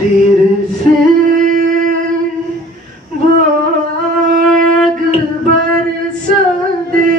फिर से वो आग बरसा दे,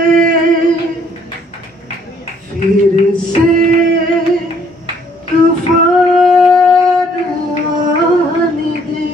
फिर से तूफान आने दे,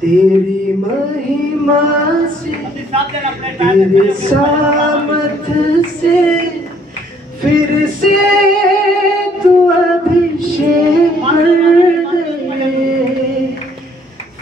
तेरी महिमा से तेरे सामर्थ से फिर से तू अभिषेक कर दे,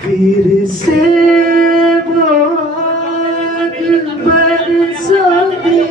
फिर से वो आग बरसा दे,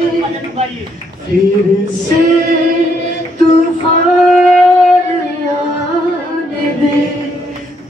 फिर से तूफान आने दे,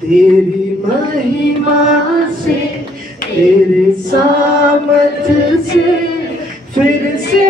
तेरी महिमा से तेरे सामर्थ से फिर से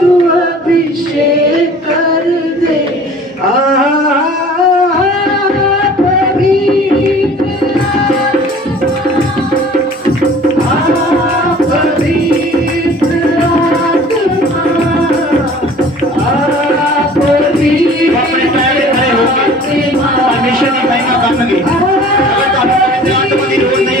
तू अभिषेक कर दे।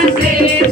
Thank you.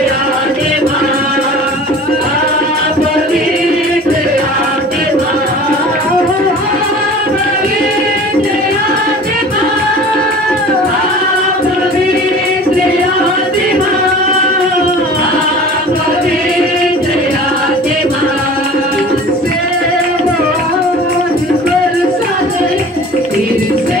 फिर से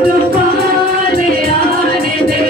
तूफान आने दे,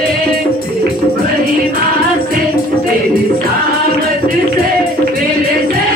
तेरी महिमा से, तेरी सामर्थ से, मेरे से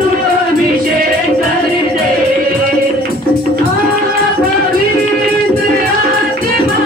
तू अभिषेक कर दे। पवित्र आत्मा,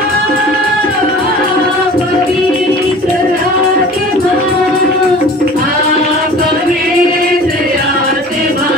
पवित्र आत्मा, पवित्र आत्मा,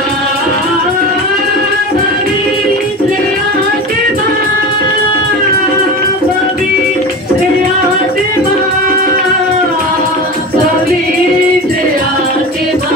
पवित्र आत्मा, पवित्र आत्मा,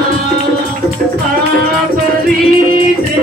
पवित्र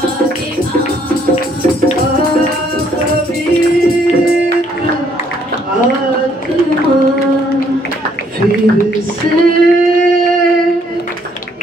आत्मा, पवित्र आत्मा, फिर से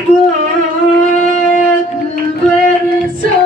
बादल बरसा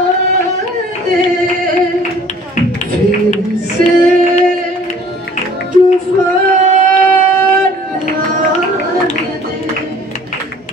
दे, फिर से तूफान आने दे,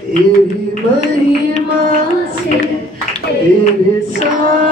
तेरी महिमा से, तेरे साथ